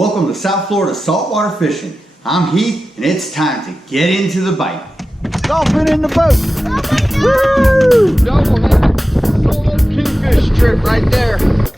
Welcome to South Florida saltwater fishing. I'm Heath, and it's time to get into the bite. Dolphin in the boat. Woo! Double headed solo kingfish trip right there. That's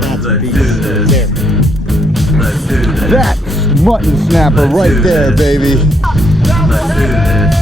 Let's do this. Let's do this. That's mutton snapper Let's right do there, this. baby. Let's do this.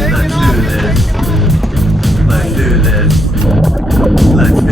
Let's do this. Let's do this. Let's do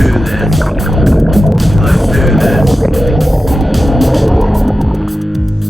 this.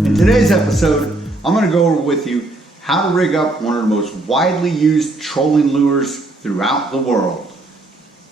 In today's episode, I'm going to go over with you how to rig up one of the most widely used trolling lures throughout the world.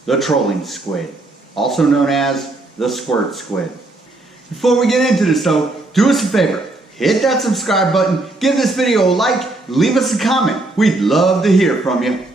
The trolling squid, also known as the squirt squid. Before we get into this though, do us a favor. Hit that subscribe button, give this video a like, leave us a comment. We'd love to hear from you.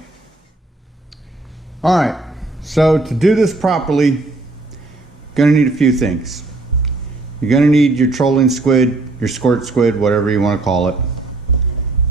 Alright, so to do this properly, you're going to need a few things. You're going to need your trolling squid, your squirt squid, whatever you want to call it.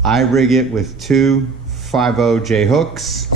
I rig it with two 5/0 J hooks,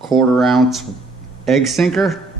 1/4 ounce egg sinker,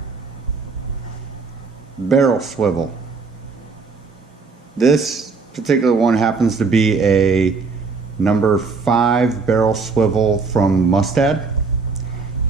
barrel swivel. This particular one happens to be a number 5 barrel swivel from Mustad.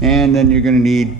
And then you're going to need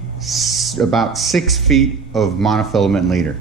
about 6 feet of monofilament leader.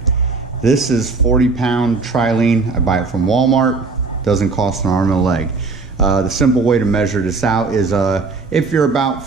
This is 40-pound trilene. I buy it from Walmart. Doesn't cost an arm and a leg. The simple way to measure this out is if you're about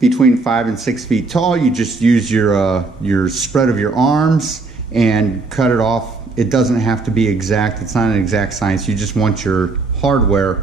between 5 and 6 feet tall, you just use your spread of your arms and cut it off. It doesn't have to be exact. It's not an exact science. You just want your hardware,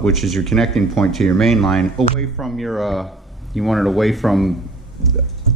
which is your connecting point to your main line, away from your you want it away from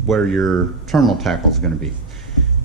where your terminal tackle is going to be.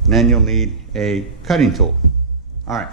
And then you'll need a cutting tool. All right.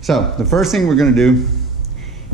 So the first thing we're going to do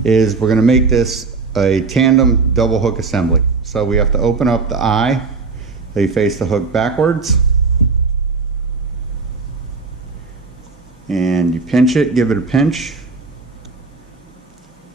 is we're going to make this a tandem double hook assembly. So we have to open up the eye. So you face the hook backwards. And you pinch it, give it a pinch.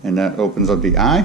And that opens up the eye.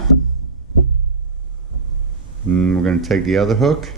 And we're going to take the other hook,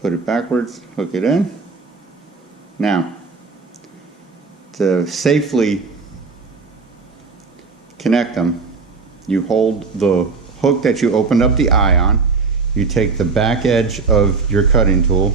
put it backwards, hook it in. Now, to safely connect them, you hold the hook that you opened up the eye on, you take the back edge of your cutting tool,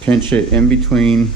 pinch it in between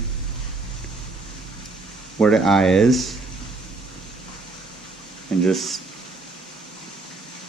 where the eye is, and just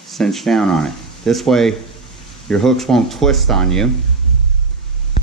cinch down on it. This way your hooks won't twist on you,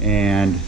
and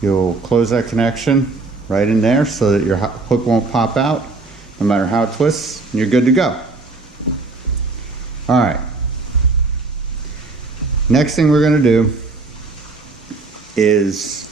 you'll close that connection right in there so that your hook won't pop out no matter how it twists, and you're good to go. Alright, next thing we're going to do is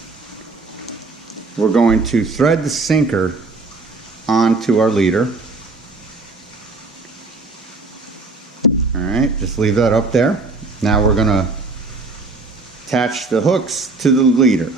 we're going to thread the sinker onto our leader. Alright, just leave that up there. Now we're going to attach the hooks to the leader.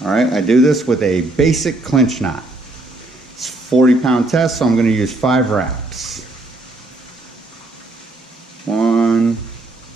Alright, I do this with a basic clinch knot. It's a 40-pound test, so I'm going to use 5 wraps. 1,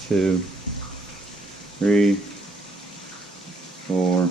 2, 3, 4,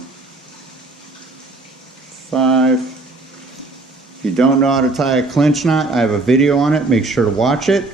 5. If you don't know how to tie a clinch knot, I have a video on it. Make sure to watch it.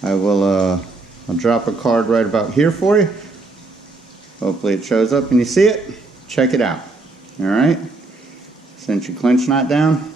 I'll drop a card right about here for you. Hopefully it shows up and you see it. Check it out. Alright. Cinch your clinch knot down.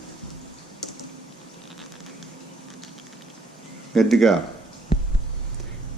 Good to go.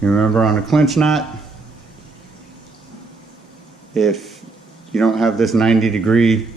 You remember on a clinch knot, if you don't have this 90-degree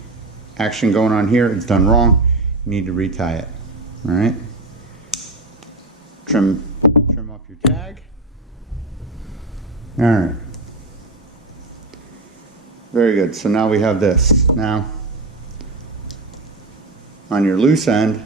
action going on here, it's done wrong. You need to retie it. Alright. Trim off your tag. Alright. Very good. So now we have this. Now, on your loose end,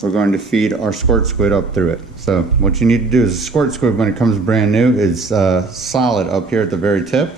we're going to feed our squirt squid up through it. So what you need to do is a squirt squid, when it comes brand new, is solid up here at the very tip.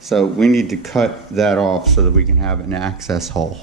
So we need to cut that off so that we can have an access hole.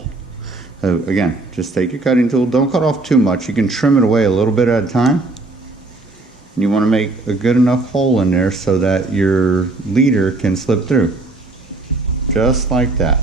So again, just take your cutting tool. Don't cut off too much. You can trim it away a little bit at a time. And you want to make a good enough hole in there so that your leader can slip through. Just like that.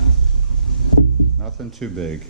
Nothing too big.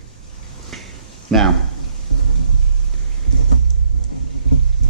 Now,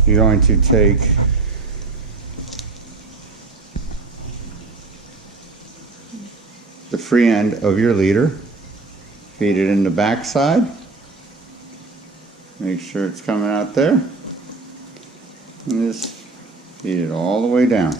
you're going to take the free end of your leader, feed it in the back side. Make sure it's coming out there. And just feed it all the way down.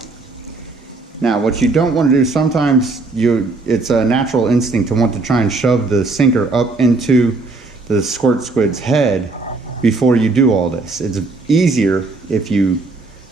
Now, what you don't want to do, sometimes it's a natural instinct to want to try and shove the sinker up into the squirt squid's head before you do all this. It's easier if you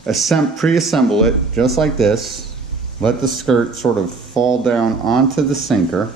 pre-assemble it just like this. Let the skirt sort of fall down onto the sinker.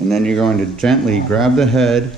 And then you're going to gently grab the head,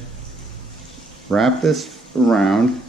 wrap this around,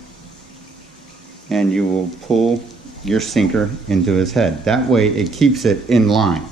and you will pull your sinker into his head. That way it keeps it in line.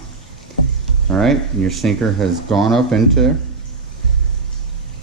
Alright, and your sinker has gone up into there.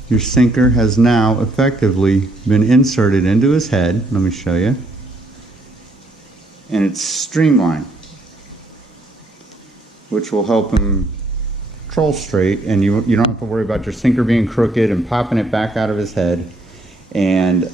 Your sinker has now effectively been inserted into his head. Let me show you. And it's streamlined, which will help him troll straight, and you don't have to worry about your sinker being crooked and popping it back out of his head and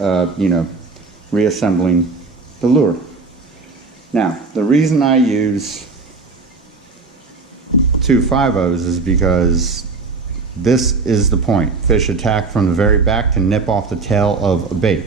reassembling the lure. Now, the reason I use 2 5/0s is because this is the point. Fish attack from the very back to nip off the tail of a bait.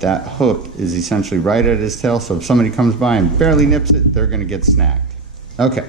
That hook is essentially right at his tail, so if somebody comes by and barely nips it, they're going to get snagged. Okay,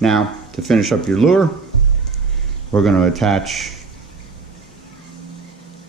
now to finish up your lure, we're going to attach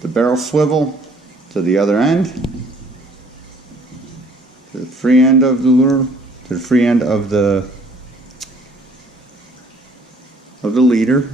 the barrel swivel to the other end, to the free end of the lure, to the free end of the leader.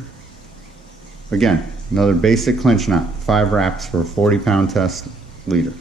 Again, another basic clinch knot, 5 wraps for a 40-pound test leader.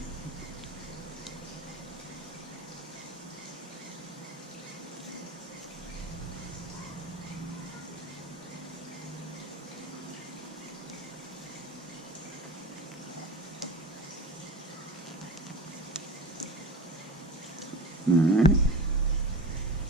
Alright,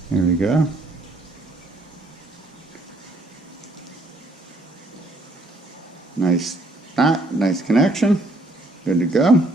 there we go. Nice knot, nice connection, good to go.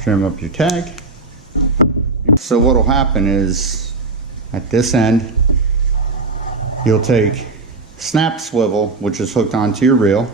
Trim up your tag. So what will happen is, at this end, you'll take snap swivel, which is hooked onto your reel,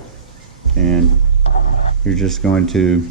and you're just going to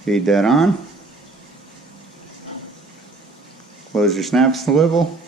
feed that on. Close your snap swivel.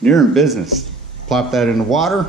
You're in business. Plop that in the water.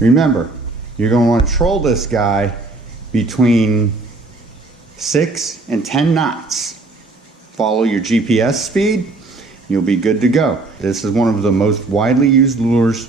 Remember, you're going to want to troll this guy between 6 and 10 knots. Follow your GPS speed. You'll be good to go. This is one of the most widely used lures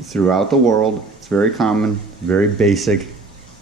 throughout the world. It's very common, very basic,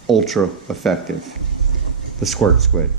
ultra effective. The squirt squid.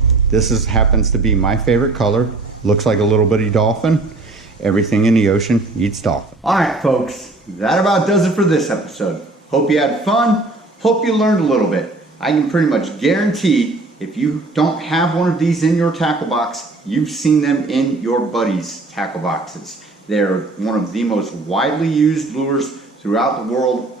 This happens to be my favorite color. Looks like a little bitty dolphin. Everything in the ocean eats dolphin. Alright folks, that about does it for this episode. Hope you had fun. Hope you learned a little bit. I can pretty much guarantee if you don't have one of these in your tackle box, you've seen them in your buddies' tackle boxes. They're one of the most widely used lures throughout the world.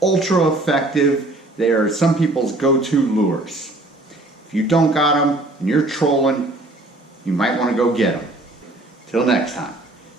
Ultra effective. They are some people's go-to lures. If you don't got them and you're trolling, you might want to go get them. Till next time,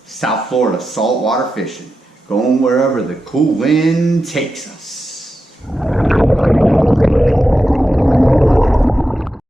South Florida saltwater fishing, going wherever the cool wind takes us.